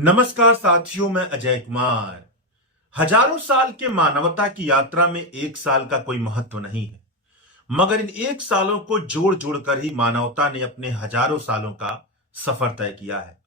नमस्कार साथियों, मैं अजय कुमार। हजारों साल के मानवता की यात्रा में एक साल का कोई महत्व नहीं है, मगर इन एक सालों को जोड़ जोड़कर ही मानवता ने अपने हजारों सालों का सफर तय किया है।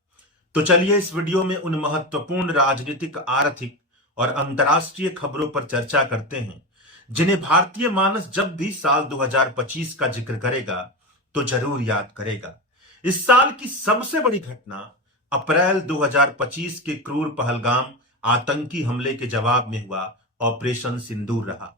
तो चलिए इस वीडियो में उन महत्वपूर्ण राजनीतिक, आर्थिक और अंतर्राष्ट्रीय खबरों पर चर्चा करते हैं जिन्हें भारतीय मानस जब भी साल 2025 का जिक्र करेगा तो जरूर याद करेगा। इस साल की सबसे बड़ी घटना अप्रैल 2025 के क्रूर पहलगाम आतंकी हमले के जवाब में हुआ ऑपरेशन सिंदूर रहा।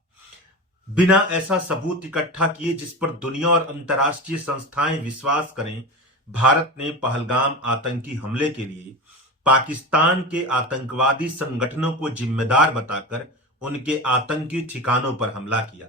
बिना ऐसा सबूत इकट्ठा किए जिस पर दुनिया और अंतर्राष्ट्रीय संस्थाएं विश्वास करें, भारत ने पहलगाम आतंकी हमले के लिए पाकिस्तान के आतंकवादी संगठनों को जिम्मेदार बताकर उनके आतंकी ठिकानों पर हमला किया,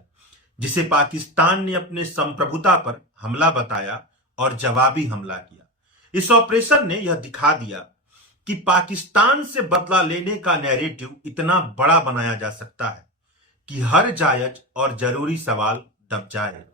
जिसे पाकिस्तान ने अपने संप्रभुता पर हमला बताया और जवाबी हमला किया। इस ऑपरेशन ने यह दिखा दिया कि पाकिस्तान से बदला लेने का नैरेटिव इतना बड़ा बनाया जा सकता है कि हर जायज और जरूरी सवाल दब जाए।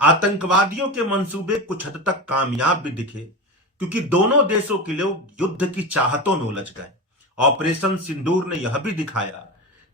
आतंकवादियों के मंसूबे कुछ हद तक कामयाब भी दिखे, क्योंकि दोनों देशों के लोग युद्ध की चाहतों में उलझ गए। ऑपरेशन सिंदूर ने यह भी दिखाया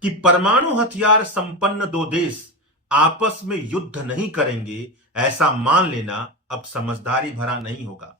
कि परमाणु हथियार संपन्न दो देश आपस में युद्ध नहीं करेंगे, ऐसा मान लेना अब समझदारी भरा नहीं होगा।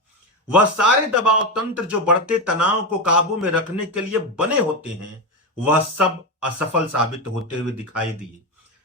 वह सारे दबाव तंत्र जो बढ़ते तनाव को काबू में रखने के लिए बने होते हैं, वह सब असफल साबित होते हुए दिखाई दिए।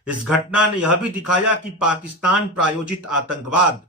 इस घटना ने यह भी दिखाया कि पाकिस्तान प्रायोजित आतंकवाद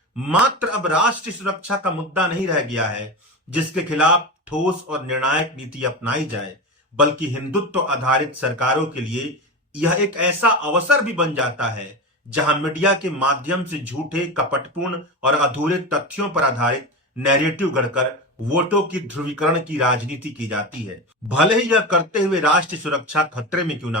मात्र अब राष्ट्रीय सुरक्षा का मुद्दा नहीं रह गया है जिसके खिलाफ ठोस और निर्णायक नीति अपनाई जाए, बल्कि हिंदुत्व आधारित सरकारों के लिए यह एक ऐसा अवसर भी बन जाता है जहां मीडिया के माध्यम से झूठे, कपटपूर्ण और अधूरे तथ्यों पर आधारित नैरेटिव गढ़कर वोटों की ध्रुवीकरण की राजनीति की जाती है, भले ही यह करते हुए राष्ट्रीय सुरक्षा खतरे में क्यों ना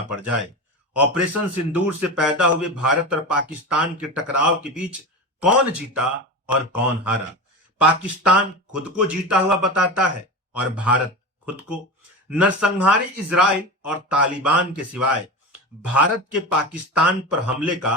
पड़ जाए। ऑपरेशन सिंदूर से पैदा हुए भारत और पाकिस्तान के टकराव के बीच कौन जीता और कौन हारा? पाकिस्तान खुद को जीता हुआ बताता है और भारत खुद को। नरसंहारी इजराइल और तालिबान के सिवाय भारत के पाकिस्तान पर हमले का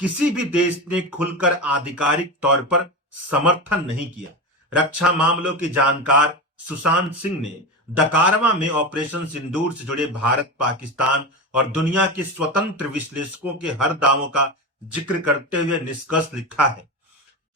किसी भी देश ने खुलकर आधिकारिक तौर पर समर्थन नहीं किया। रक्षा मामलों के जानकार सुशांत सिंह ने दकारवा में ऑपरेशन सिंदूर से जुड़े भारत, पाकिस्तान और दुनिया के स्वतंत्र विश्लेषकों के हर दावों का जिक्र करते हुए निष्कर्ष लिखा है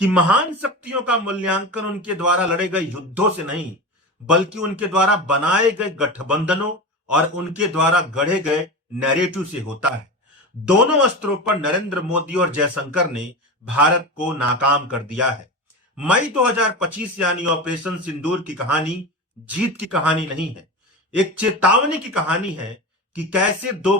कि महान शक्तियों का मूल्यांकन उनके द्वारा लड़े गए युद्धों से नहीं, बल्कि उनके द्वारा बनाए गए गठबंधनों और उनके द्वारा गढ़े गए नैरेटिव से होता है। दोनों अस्त्रों पर नरेंद्र मोदी और जयशंकर ने भारत को नाकाम कर दिया है। मई 2025 यानी ऑपरेशन सिंदूर की कहानी जीत की कहानी नहीं है, एक चेतावनी की कहानी है कि कैसे दो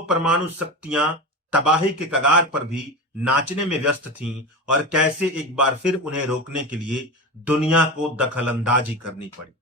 परमाणु शक्तियां तबाही के कगार पर भी नाचने में व्यस्त थीं और कैसे एक बार फिर उन्हें रोकने के लिए दुनिया को दखलंदाजी करनी पड़ी।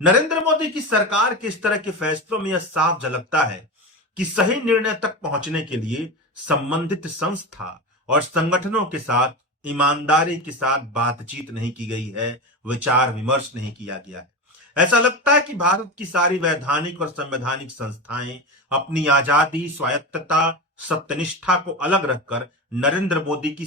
नरेंद्र मोदी की सरकार के इस तरह के फैसलों में यह साफ झलकता है कि सही निर्णय तक पहुंचने के लिए संबंधित संस्था और संगठनों के साथ ईमानदारी के साथ बातचीत नहीं की गई है, विचार विमर्श नहीं किया गया है। ऐसा लगता है कि भारत की सारी वैधानिक और संवैधानिक संस्थाएं अपनी आजादी, स्वायत्तता, सत्यनिष्ठा को अलग रखकर नरेंद्र मोदी की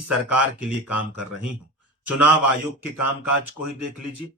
सरकार के लिए काम कर रही हूं। चुनाव आयोग के कामकाज को ही देख लीजिए।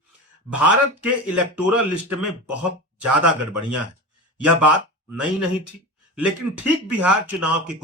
भारत के इलेक्टोरल लिस्ट में बहुत ज्यादा गड़बड़ियां हैं। यह बात नई नहीं थी, लेकिन ठीक बिहार चुनाव के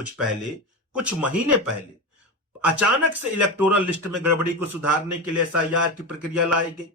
कुछ महीने पहले अचानक से इलेक्टोरल लिस्ट में गड़बड़ी को सुधारने के लिए एसआईआर की प्रक्रिया लाई गई।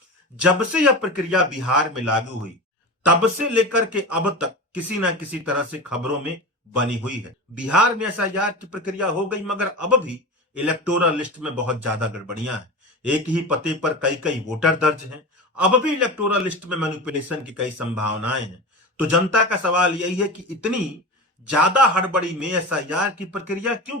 जब से यह प्रक्रिया बिहार में लागू हुई, तब से लेकर के अब तक किसी ना किसी तरह से खबरों में बनी हुई है। बिहार में एसआईआर की प्रक्रिया हो गई, मगर अब भी इलेक्टोरल लिस्ट में बहुत ज्यादा गड़बड़ियां हैं। एक ही पते पर कई कई वोटर दर्ज हैं। अब भी इलेक्टोरल लिस्ट में मैनिपुलेशन की कई संभावनाएं हैं। तो जनता का सवाल यही है कि इतनी ज्यादा हड़बड़ी में एसआईआर की प्रक्रिया क्यों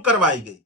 करवाई गई?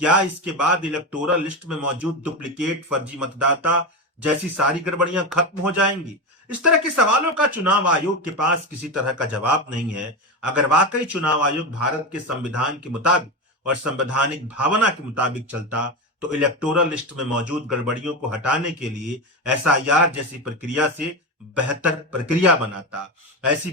क्या इसके बाद इलेक्टोरल लिस्ट में मौजूद डुप्लीकेट, फर्जी मतदाता जैसी सारी गड़बड़ियां खत्म हो जाएंगी? इस तरह के सवालों का चुनाव आयोग के पास किसी तरह का जवाब नहीं है। अगर वाकई चुनाव आयोग भारत के संविधान के मुताबिक और संवैधानिक भावना के मुताबिक चलता, तो इलेक्टोरल लिस्ट में मौजूद गड़बड़ियों को हटाने के लिए एसआईआर जैसी प्रक्रिया से बेहतर प्रक्रिया बनाता। ऐसी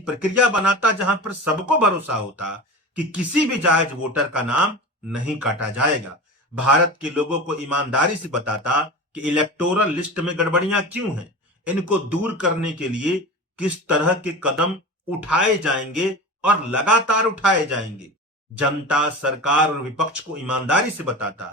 प्रक्रिया बनाता जहां पर सबको भरोसा होता कि किसी भी जायज वोटर का नाम नहीं काटा जाएगा। भारत के लोगों को ईमानदारी से बताता कि इलेक्टोरल लिस्ट में गड़बड़ियां क्यों हैं, इनको दूर करने के लिए किस तरह के कदम उठाए जाएंगे और लगातार उठाए जाएंगे। जनता, सरकार और विपक्ष को ईमानदारी से बताता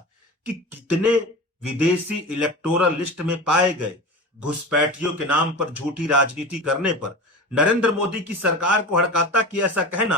कि कितने विदेशी इलेक्टोरल लिस्ट में पाए गए घुसपैठियों के नाम पर झूठी राजनीति करने पर नरेंद्र मोदी की सरकार को हड़काता कि ऐसा कहना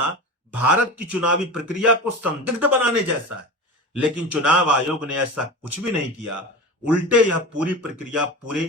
भारत की चुनावी प्रक्रिया को संदिग्ध बनाने जैसा है। लेकिन चुनाव आयोग ने ऐसा कुछ भी नहीं किया, उल्टे यह पूरी प्रक्रिया पूरे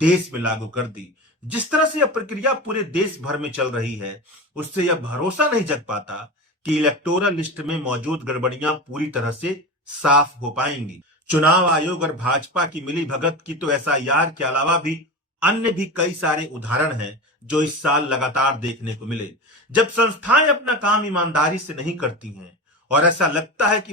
देश में लागू कर दी। जिस तरह से यह प्रक्रिया पूरे देश भर में चल रही है, उससे यह भरोसा नहीं जग पाता कि इलेक्टोरल लिस्ट में मौजूद गड़बड़ियां पूरी तरह से साफ हो पाएंगी। चुनाव आयोग और भाजपा की मिली भगत की तो एसआईआर के अलावा भी अन्य भी कई सारे उदाहरण हैं जो इस साल लगातार देखने को मिले। जब संस्थाएं अपना काम ईमानदारी से नहीं करती हैं और ऐसा लगता है कि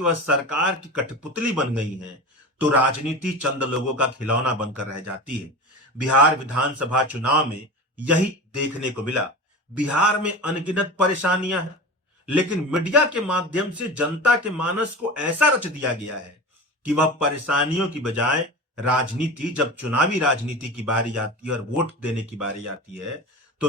वह सरकार की कठपुतली बन गई हैं, तो राजनीति चंद लोगों का खिलौना बनकर रह जाती है। बिहार विधानसभा चुनाव में यही देखने को मिला। बिहार में अनगिनत परेशानियां हैं, लेकिन मीडिया के माध्यम से जनता के मानस को ऐसा रच दिया गया है कि वह परेशानियों की बजाय राजनीति, जब चुनावी राजनीति की बारी आती है और वोट देने की बारी आती है, तो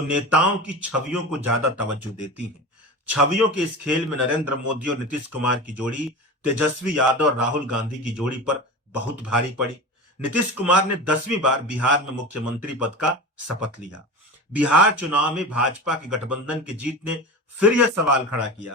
नेताओं की छवियों को ज्यादा तवज्जो देती है। छवियों के इस खेल में नरेंद्र मोदी और नीतीश कुमार की जोड़ी, तेजस्वी यादव और राहुल गांधी की जोड़ी पर बहुत भारी पड़ी। नीतीश कुमार ने 10वीं बार बिहार में मुख्यमंत्री पद का शपथ लिया। बिहार चुनाव में भाजपा के गठबंधन की जीत ने फिर यह सवाल खड़ा किया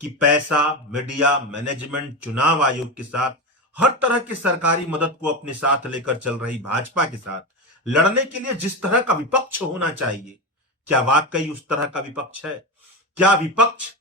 कि पैसा, मीडिया, मैनेजमेंट, चुनाव आयोग के साथ हर तरह की सरकारी मदद को अपने साथ लेकर चल रही भाजपा के साथ लड़ने के लिए जिस तरह का विपक्ष होना चाहिए, क्या वाकई उस तरह का विपक्ष है? क्या विपक्ष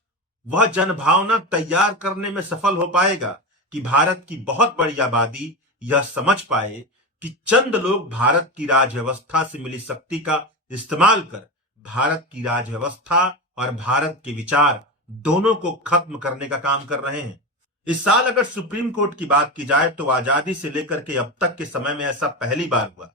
वह जनभावना तैयार करने में सफल हो पाएगा कि भारत की बहुत बड़ी आबादी यह समझ पाए कि चंद लोग भारत की राजव्यवस्था से मिली शक्ति का इस्तेमाल कर भारत की राजव्यवस्था और भारत के विचार दोनों को खत्म करने का काम कर रहे हैं। इस साल अगर सुप्रीम कोर्ट की बात की जाए तो आजादी से लेकर के अब तक के समय में ऐसा पहली बार हुआ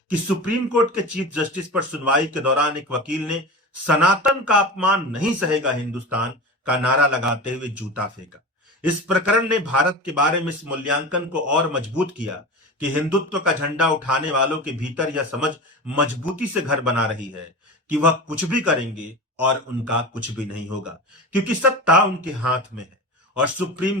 कि सुप्रीम कोर्ट के चीफ जस्टिस पर सुनवाई के दौरान एक वकील ने सनातन का अपमान नहीं सहेगा हिंदुस्तान का नारा लगाते हुए जूता फेंका। इस प्रकरण ने भारत के बारे में इस मूल्यांकन को और मजबूत किया कि हिंदुत्व का झंडा उठाने वालों के भीतर यह समझ मजबूती से घर बना रही है कि वह कुछ भी करेंगे और उनका कुछ भी नहीं होगा, क्योंकि सत्ता उनके हाथ में है। और सुप्रीम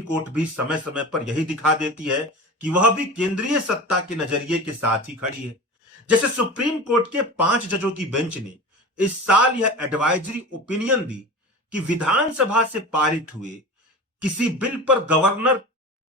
कोर्ट भी समय समय पर यही दिखा देती है कि वह भी केंद्रीय सत्ता के नजरिए के साथ ही खड़ी है। जैसे सुप्रीम कोर्ट के 5 जजों की बेंच ने इस साल यह एडवाइजरी ओपिनियन दी कि विधानसभा से पारित हुए किसी बिल पर गवर्नर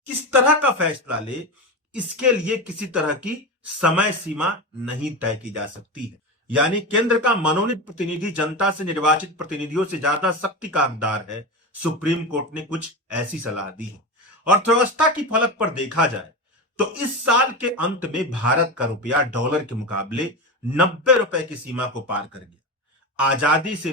किस तरह का फैसला ले, इसके लिए किसी तरह की समय सीमा नहीं तय की जा सकती है। यानी केंद्र का मनोनीत प्रतिनिधि जनता से निर्वाचित प्रतिनिधियों से ज्यादा शक्ति का हकदार है। सुप्रीम कोर्ट ने कुछ ऐसी सलाह दी है। अर्थव्यवस्था की फलक पर देखा जाए तो इस साल के अंत में भारत का रुपया डॉलर के मुकाबले 90 रुपए की सीमा को पार कर गया। आजादी से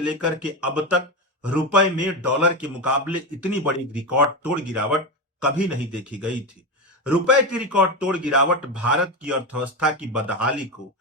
लेकर के अब तक रुपए में डॉलर के मुकाबले इतनी बड़ी रिकॉर्ड तोड़ गिरावट कभी नहीं देखी गई थी। रुपए की रिकॉर्ड तोड़ गिरावट भारत की अर्थव्यवस्था की बदहाली को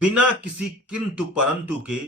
बिना किसी किंतु परंतु के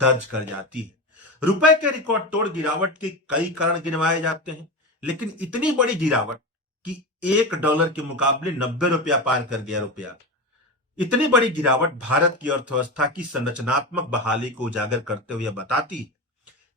दर्ज कर जाती है। रुपए के रिकॉर्ड तोड़ गिरावट के कई कारण गिनवाए जाते हैं, लेकिन इतनी बड़ी गिरावट कि $1 के मुकाबले 90 रुपया पार कर गया रुपया, इतनी बड़ी गिरावट भारत की अर्थव्यवस्था की संरचनात्मक बहाली को उजागर करते हुए बताती है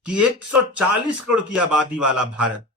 कि 140 करोड़ की आबादी वाला भारत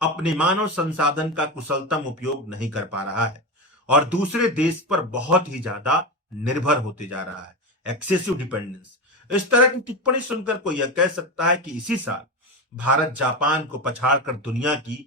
अपने मानव संसाधन का कुशलतम उपयोग नहीं कर पा रहा है और दूसरे देश पर बहुत ही ज्यादा निर्भर होते जा रहा है। Excessive dependence. इस तरह की टिप्पणी सुनकर कोई यह कह सकता है कि इसी साल भारत जापान को पछाड़कर दुनिया की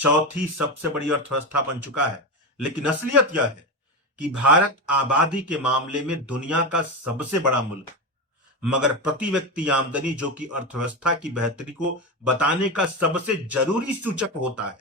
चौथी सबसे बड़ी अर्थव्यवस्था बन चुका है। लेकिन असलियत यह है कि भारत आबादी के मामले में दुनिया का सबसे बड़ा मुल्क है, मगर प्रति व्यक्ति आमदनी, जो कि अर्थव्यवस्था की बेहतरी को बताने का सबसे जरूरी सूचक होता है,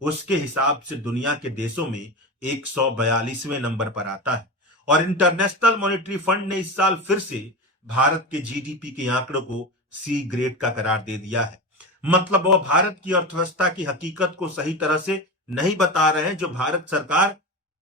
उसके हिसाब से दुनिया के देशों में 142वें नंबर पर आता है। और इंटरनेशनल मॉनेटरी फंड ने इस साल फिर से भारत के जीडीपी के आंकड़ों को सी ग्रेड का करार दे दिया है। मतलब वह भारत की अर्थव्यवस्था की हकीकत को सही तरह से नहीं बता रहे हैं। जो भारत सरकार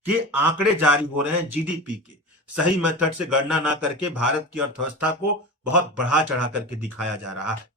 के आंकड़े जारी हो रहे हैं जीडीपी के, सही मेथड से गणना ना करके भारत की अर्थव्यवस्था को बहुत बढ़ा चढ़ा करके दिखाया जा रहा है।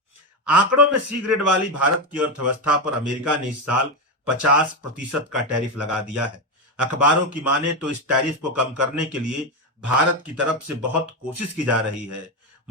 आंकड़ों में सी ग्रेड वाली भारत की अर्थव्यवस्था पर अमेरिका ने इस साल 50% का टैरिफ लगा दिया है। अखबारों की माने तो इस टैरिफ को कम करने के लिए भारत की तरफ से बहुत कोशिश की जा रही है,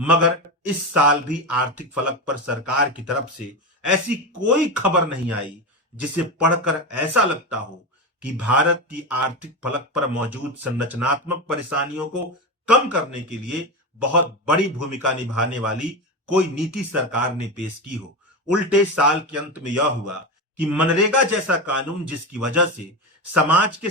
मगर इस साल भी आर्थिक फलक पर सरकार की तरफ से ऐसी कोई खबर नहीं आई जिसे पढ़कर ऐसा लगता हो कि भारत की आर्थिक फलक पर मौजूद संरचनात्मक परेशानियों को कम करने के लिए बहुत बड़ी भूमिका निभाने वाली कोई नीति सरकार ने पेश की हो। उल्टे साल के अंत में यह हुआ कि मनरेगा जैसा कानून, जिसकी वजह से समाज के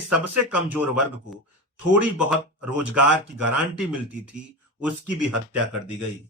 सबसे कमजोर वर्ग को थोड़ी बहुत रोजगार की गारंटी मिलती थी, उसकी भी हत्या कर दी गई।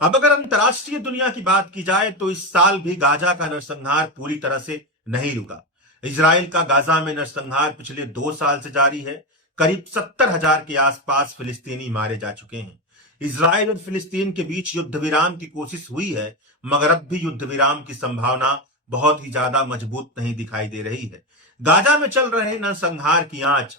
अब अगर अंतर्राष्ट्रीय दुनिया की बात की जाए तो इस साल भी गाजा का नरसंहार पूरी तरह से नहीं रुका। इजराइल का गाजा में नरसंहार पिछले 2 साल से जारी है। करीब 70,000 के आसपास फिलिस्तीनी मारे जा चुके हैं। इजराइल और फिलिस्तीन के बीच युद्ध विराम की कोशिश हुई है, मगर अब भी युद्ध विराम की संभावना बहुत ही ज्यादा मजबूत नहीं दिखाई दे रही है। गाजा में चल रहे नरसंहार की आंच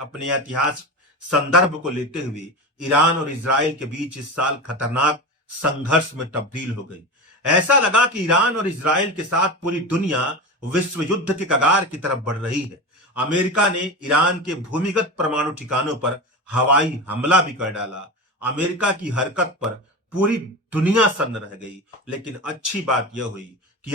अपने ऐतिहासिक संदर्भ को लेते हुए ईरान और इजराइल के बीच इस साल खतरनाक संघर्ष में तब्दील हो गई। ऐसा लगा कि ईरान और इजराइल के साथ पूरी दुनिया विश्व युद्ध के कगार की तरफ बढ़ रही है। अमेरिका ने ईरान के भूमिगत परमाणु ठिकानों पर हवाई हमला भी कर डाला। अमेरिका की हरकत पर पूरी दुनिया सन्न रह गई, लेकिन अच्छी बात यह हुई कि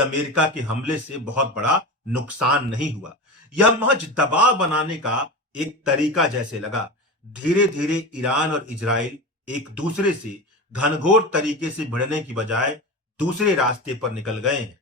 अमेरिका के हमले से बहुत बड़ा नुकसान नहीं हुआ। यह महज दबाव बनाने का एक तरीका जैसे लगा। धीरे धीरे ईरान और इजराइल एक दूसरे से घनघोर तरीके से भिड़ने की बजाय दूसरे रास्ते पर निकल गए हैं।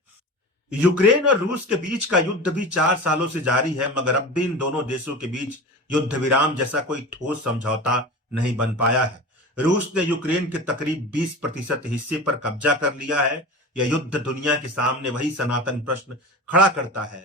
यूक्रेन और रूस के बीच का युद्ध भी 4 सालों से जारी है, मगर अब भी इन दोनों देशों के बीच युद्ध विराम जैसा कोई ठोस समझौता नहीं बन पाया है। रूस ने यूक्रेन के तकरीब 20% हिस्से पर कब्जा कर लिया है। यह युद्ध दुनिया के सामने वही सनातन प्रश्न खड़ा करता है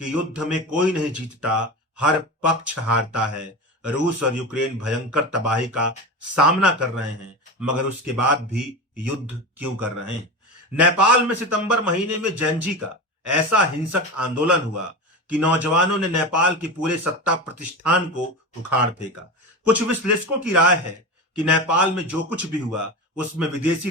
कि युद्ध में कोई नहीं जीतता, हर पक्ष हारता है। रूस और यूक्रेन भयंकर तबाही का सामना कर रहे हैं, मगर उसके बाद भी युद्ध क्यों कर रहे हैं? नेपाल में सितंबर महीने में जेनजी का ऐसा हिंसक आंदोलन हुआ कि नौजवानों ने नेपाल के पूरे सत्ता प्रतिष्ठान को उखाड़ फेंका। कुछ विश्लेषकों की राय है कि नेपाल में जो कुछ भी हुआ उसमें विदेशी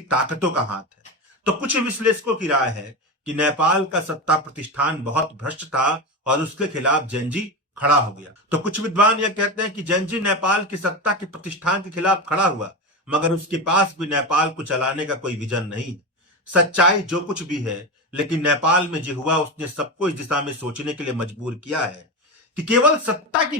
ताकतों का हाथ है, तो कुछ विश्लेषकों की राय है कि नेपाल का सत्ता प्रतिष्ठान बहुत भ्रष्ट था और उसके खिलाफ जेनजी खड़ा हो गया। तो कुछ विद्वान यह कहते हैं कि जेनजी नेपाल की सत्ता के प्रतिष्ठान के खिलाफ खड़ा हुआ, मगर उसके पास भी नेपाल को चलाने का कोई विजन नहीं है। सच्चाई जो कुछ भी है, लेकिन नेपाल में जो हुआ उसने सबको इस दिशा में सोचने के लिए मजबूर किया है कि केवल सत्ता की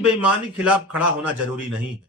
बेईमानी के खिलाफ खड़ा होना जरूरी नहीं है,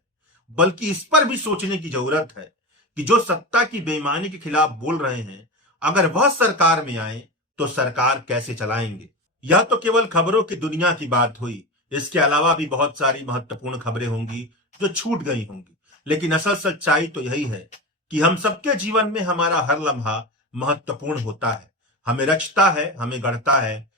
बल्कि इस पर भी सोचने की जरूरत है कि जो सत्ता की बेईमानी के खिलाफ बोल रहे हैं, अगर वह सरकार में आए तो सरकार कैसे चलाएंगे। यह तो केवल खबरों की दुनिया की बात हुई। इसके अलावा भी बहुत सारी महत्वपूर्ण खबरें होंगी जो छूट गई होंगी, लेकिन असल सच्चाई तो यही है कि हम सबके जीवन में हमारा हर लम्हा महत्वपूर्ण होता है, हमें रचता है, हमें गढ़ता है।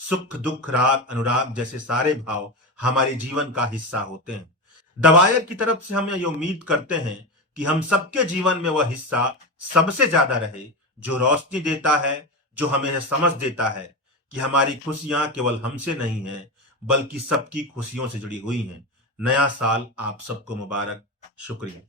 सुख दुख राग अनुराग जैसे सारे भाव हमारे जीवन का हिस्सा होते हैं। दवायर की तरफ से हम ये उम्मीद करते हैं कि हम सबके जीवन में वह हिस्सा सबसे ज्यादा रहे जो रोशनी देता है, जो हमें समझ देता है कि हमारी खुशियां केवल हमसे नहीं है, बल्कि सबकी खुशियों से जुड़ी हुई हैं। नया साल आप सबको मुबारक। शुक्रिया।